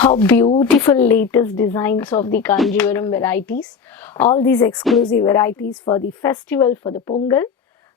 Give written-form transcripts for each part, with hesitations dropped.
How beautiful latest designs of the Kanjivaram varieties. All these exclusive varieties for the festival, for the Pongal.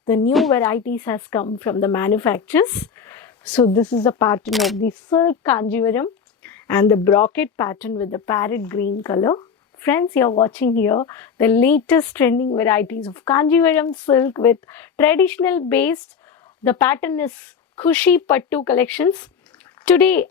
The new varieties has come from the manufacturers. So this is a pattern of the silk Kanjivaram and the brocade pattern with the parrot green color. Friends, you're watching here the latest trending varieties of Kanjivaram silk with traditional based. The pattern is Kushi Pattu collections. Today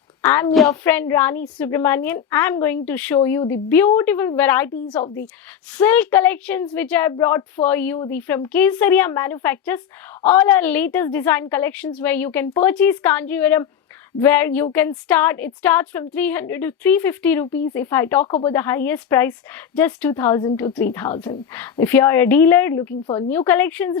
I'm your friend Rani Subramanian. I'm going to show you the beautiful varieties of the silk collections which I brought for you from Kesaria Manufacturers. All our latest design collections where you can purchase Kanjivaram, where you can start. It starts from 300 to 350 rupees. If I talk about the highest price, just 2000 to 3000. If you are a dealer looking for new collections,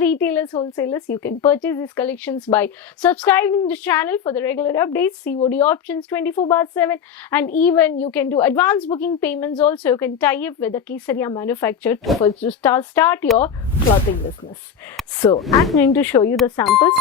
retailers, wholesalers, you can purchase these collections by subscribing to the channel for the regular updates, COD options 24/7, and even you can do advance booking payments also. You can tie up with the Kesaria manufacturer to start your clothing business. So I'm going to show you the samples.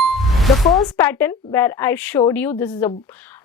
The first pattern where I showed you, this is a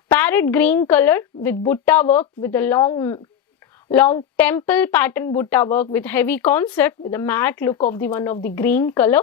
parrot green color with butta work, with a long temple pattern butta work with heavy concept with a matte look of the one of the green color.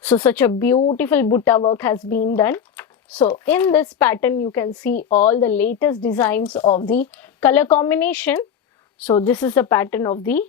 So such a beautiful butta work has been done. So in this pattern you can see all the latest designs of the color combination. So this is the pattern of the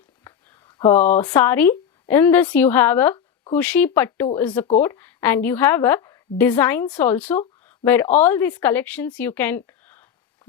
sari. In this you have a Kushi Pattu is the code, and you have a designs also where all these collections you can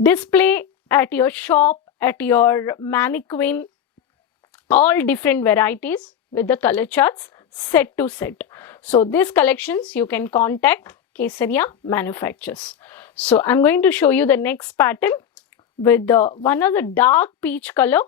display at your shop, at your mannequin, all different varieties with the color charts set to set. So these collections you can contact Kesaria Manufacturers. So I'm going to show you the next pattern with the one of the dark peach color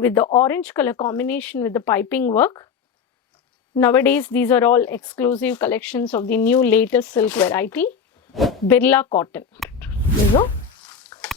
with the orange color combination with the piping work. Nowadays, these are all exclusive collections of the new latest silk variety, Birla cotton. You know,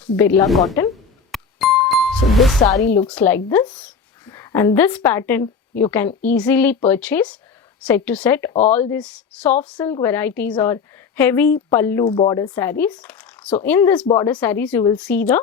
Birla cotton. So this sari looks like this, and this pattern you can easily purchase set to set. All these soft silk varieties are heavy pallu border saris. So in this border saris, you will see the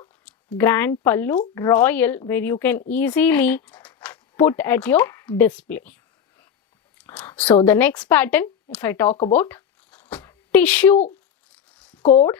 grand pallu royal where you can easily put at your display. So the next pattern, if I talk about tissue code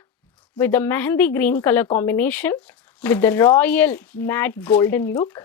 with the mehendi green color combination with the royal matte golden look.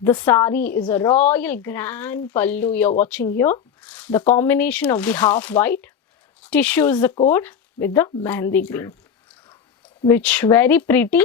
The sari is a royal grand pallu you're watching here. The combination of the half white tissue is the code with the mehendi green, which very pretty.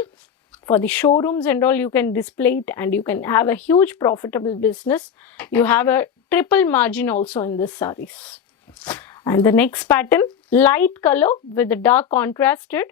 For the showrooms and all, you can display it and you can have a huge profitable business. You have a triple margin also in this saris. And the next pattern, light color with the dark contrasted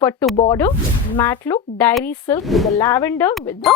pattu border, matte look, dairy silk with the lavender with the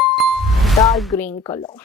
dark green color.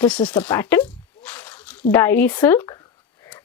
This is the pattern, dairy silk.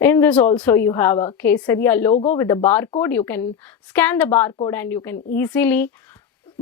In this also you have a Kesaria logo with the barcode. You can scan the barcode and you can easily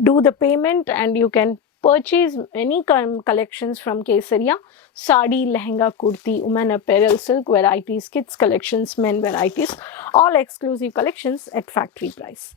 do the payment and you can purchase any collections from Kesaria. Sari, lehenga, kurti, women apparel, silk varieties, kids collections, men varieties, all exclusive collections at factory price.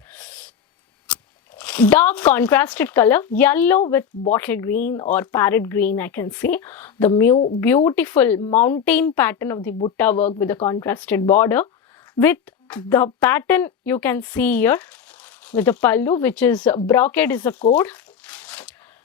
Dark contrasted color, yellow with bottle green or parrot green, I can say. The beautiful mountain pattern of the butta work with the contrasted border. With the pattern you can see here with the pallu, which is brocade is a code.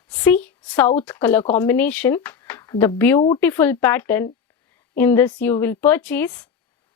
See, south color combination. The beautiful pattern in this you will purchase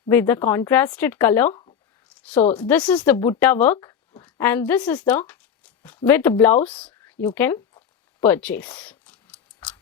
with the contrasted color. So this is the butta work and this is the with the blouse you can purchase.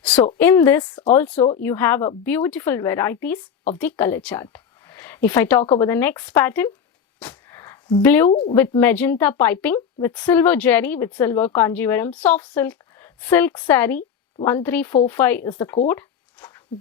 So in this also you have a beautiful varieties of the color chart. If I talk about the next pattern, blue with magenta piping with silver jerry with silver Kanjivaram soft silk sari 1345 is the code.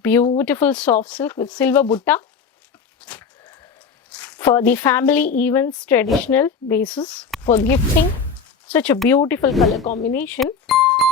Beautiful soft silk with silver butta. For the family events, traditional basis, for gifting, such a beautiful color combination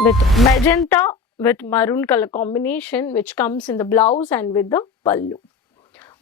with magenta with maroon color combination which comes in the blouse and with the pallu.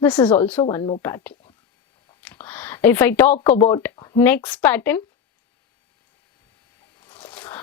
This is also one more pattern. If I talk about next pattern,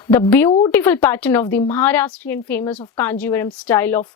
the beautiful pattern of the Maharashtrian famous of Kanjivaram style of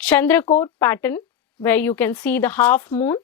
Chandrakot pattern, where you can see the half moon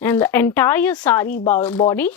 and the entire sari body,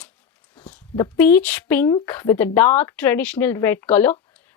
the peach pink with a dark traditional red color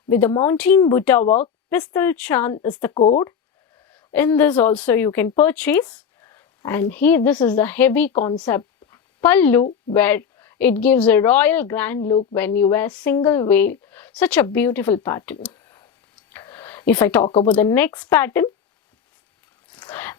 with the mountain butta work. Pistol Chand is the code. In this also you can purchase, and here this is the heavy concept pallu, where it gives a royal grand look when you wear single veil. Such a beautiful pattern. If I talk about the next pattern,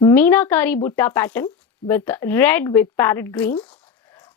Meenakari Butta pattern with red with parrot green,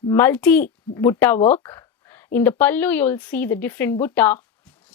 multi butta work. In the pallu you will see the different butta,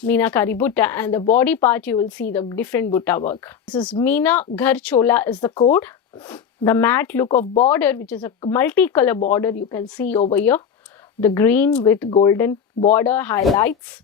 Meenakari butta, and the body part you will see the different butta work. This is Meena Ghar Chola is the code. The matte look of border, which is a multicolor border, you can see over here. The green with golden border highlights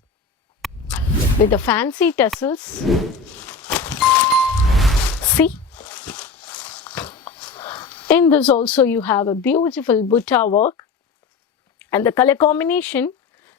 with the fancy tassels. See, in this also you have a beautiful butta work, and the color combination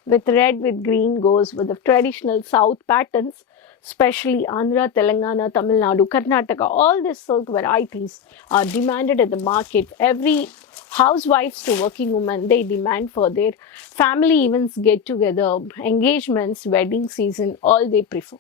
with red with green goes with the traditional south patterns, especially Andhra, Telangana, Tamil Nadu, Karnataka. All these silk varieties are demanded at the market. Every housewives to working women, they demand for their family events, get together, engagements, wedding season, all they prefer.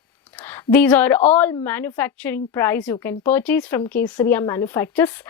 These are all manufacturing price. You can purchase from Kesaria Manufactures.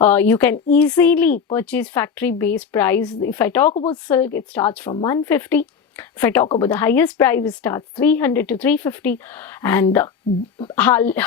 You can easily purchase factory based price. If I talk about silk, it starts from 150. If I talk about the highest price, it starts 300 to 350, and the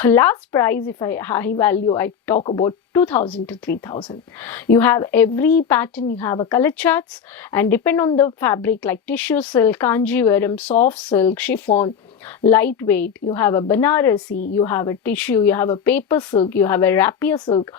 last price, if I high value, I talk about 2000 to 3000. You have every pattern, you have a color charts, and depend on the fabric like tissue silk, kanjivaram, soft silk, chiffon, lightweight. You have a Banarasi, you have a tissue, you have a paper silk, you have a rapier silk.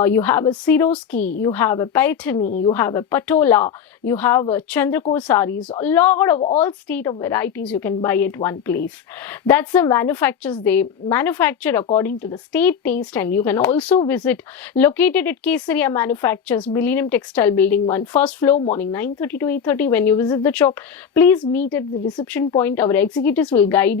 You have a Siroski, you have a Paitani, you have a Patola, you have a Chandrakot saris, a lot of all state of varieties you can buy at one place. That's the manufacturers, they manufacture according to the state taste, and you can also visit located at Kesaria Manufactures, Millennium Textile Building 1, first floor, morning 9:30 to 8:30. When you visit the shop, please meet at the reception point. Our executives will guide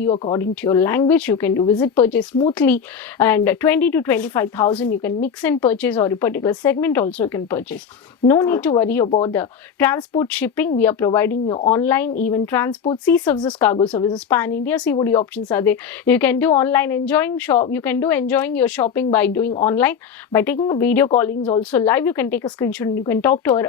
you according to your language. You can do visit purchase smoothly, and 20 to 25,000 you can mix and purchase, or a particular segment also you can purchase. No need to worry about the transport shipping. We are providing you online, even transport, sea services, cargo services, pan India COD options are there. You can do online enjoying your shopping by doing online, by taking a video callings also live. You can take a screenshot and you can talk to our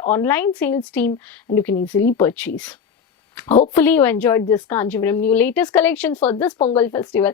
online sales team, and you can easily purchase. Hopefully you enjoyed this Kanjivaram new latest collections for this Pongal festival.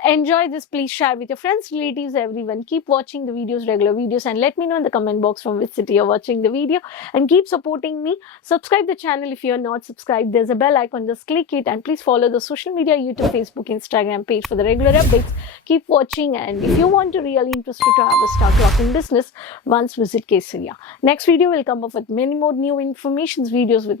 Enjoy this. Please share with your friends, relatives, everyone. Keep watching the videos, regular videos, and let me know in the comment box from which city you're watching the video, and keep supporting me. Subscribe the channel if you're not subscribed. There's a bell icon, just click it, and please follow the social media, YouTube, Facebook, Instagram page for the regular updates. Keep watching, and if you want to really interested to have a start clocking business, once visit Kesaria. Next video will come up with many more new informations, videos with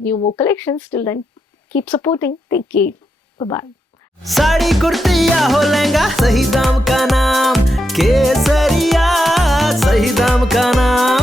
new more collections. Till then, keep supporting. Take care. Bye-bye. Sari kurti या हो लहंगा, सही दाम का नाम केसरिया, सही दाम का नाम।